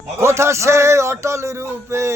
কোথা সে অটল রূপে,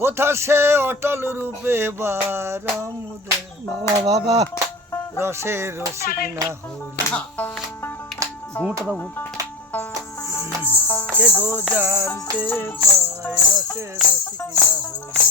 কোথা সে অটল রূপে বারামুদে বাবা বাবা রসে রসিক না হলি কে গো জানতে পায় রসে রসিক না হলি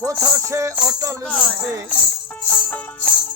কোথা সে অটল রূপে,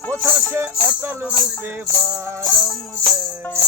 কোথা সে অটল রূপে বারামুদে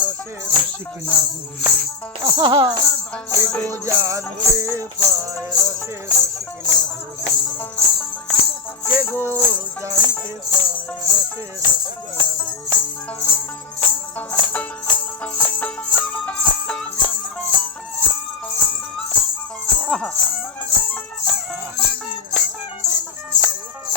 রসে রসিক না হলি কে গো জানতে পায় রসে রসিক না হলি কে গো জানতে পায় রসে রসিক না হলি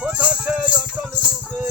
কোথা সে অটল রূপে,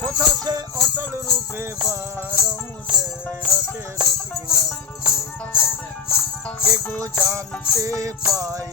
কোথা সে অটল রূপে বারামুদে রসে রসিক না হলি কে গো জানতে পাই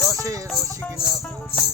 রসে রসিক না হলি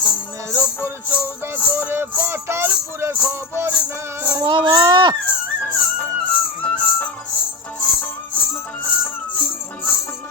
শূন্যের ওপর চৌদা করে পাতালপুরে খবর না বাবা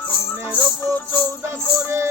শূন্যের ওপর চৌদা করে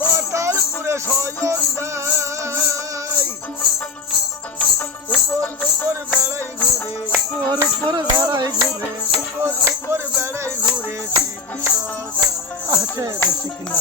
পাতালপুরে শয়ন দেয় উপর উপর বেড়াই ঘুরে, ওর উপর বেড়াই ঘুরে উপর উপর বেড়াই ঘুরে জীবী সদায় আছে রসিক না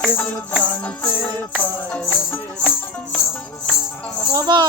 কে গো জানতে পায় রসে রসিক না হলি বাবা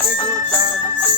কে গো জানতে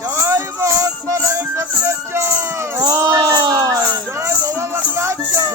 জয় মহাত্মা নরেন্দ্র জয়, জয় বাবা বাংলা জয়, জয়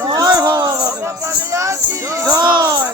বাবা বাবা বাংলা কি জয়,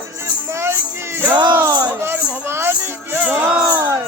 মাই কি জয়, বাবার ভবানী কি জয়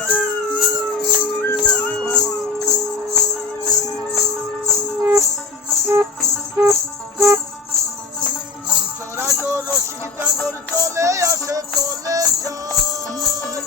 চরা তো রসিক চাদর চলে আসে চলে যায়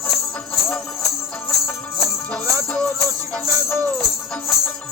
চরা তো রসিক চাদর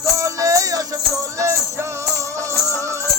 চলে আসে চলে যায়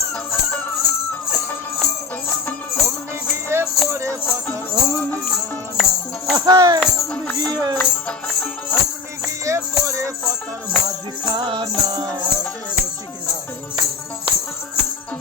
অমনি গিয়ে পরে পাতার আমি গিয়ে অমনি গিয়ে পরে পাতার মাঝখানা রসে রসিক না হলি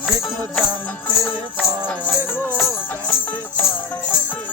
দেখো জানতে পায় কে গো জানতে পায় রসে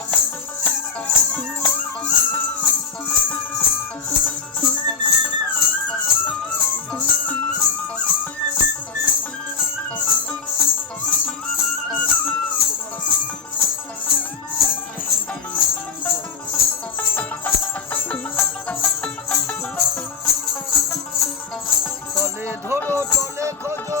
তলে ধরো তলে খোঁজো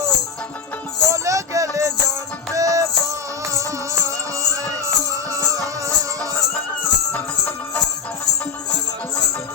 তলে গেলে জানতে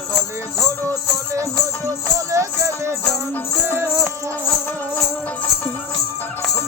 তলে ধরো তলে খোঁজো তলে গেলে জানতে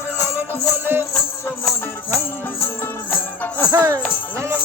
লালন বলে উচ্চ মনের লালন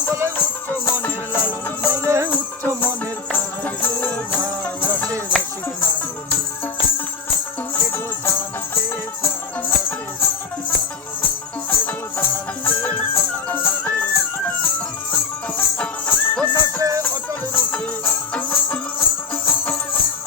বলে উচ্চ মনের লালন বলে উচ্চ মনের রসে রসিক না হলি কে গো জানতে পায় রসে রসিক না হলি কে গো জানতে পায় রসে রসিক কোথা সে অটল রূপে,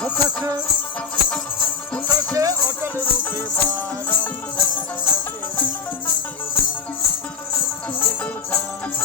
কথা কোথা সে অটল রূপে বারামুদে রসে রসিক না হলি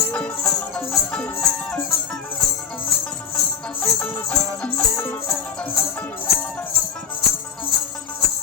কে গো জানতে পায় রসে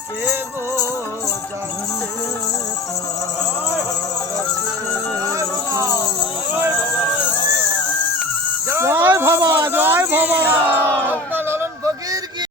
কে গো জানতে জয় বাবা জয় বাবা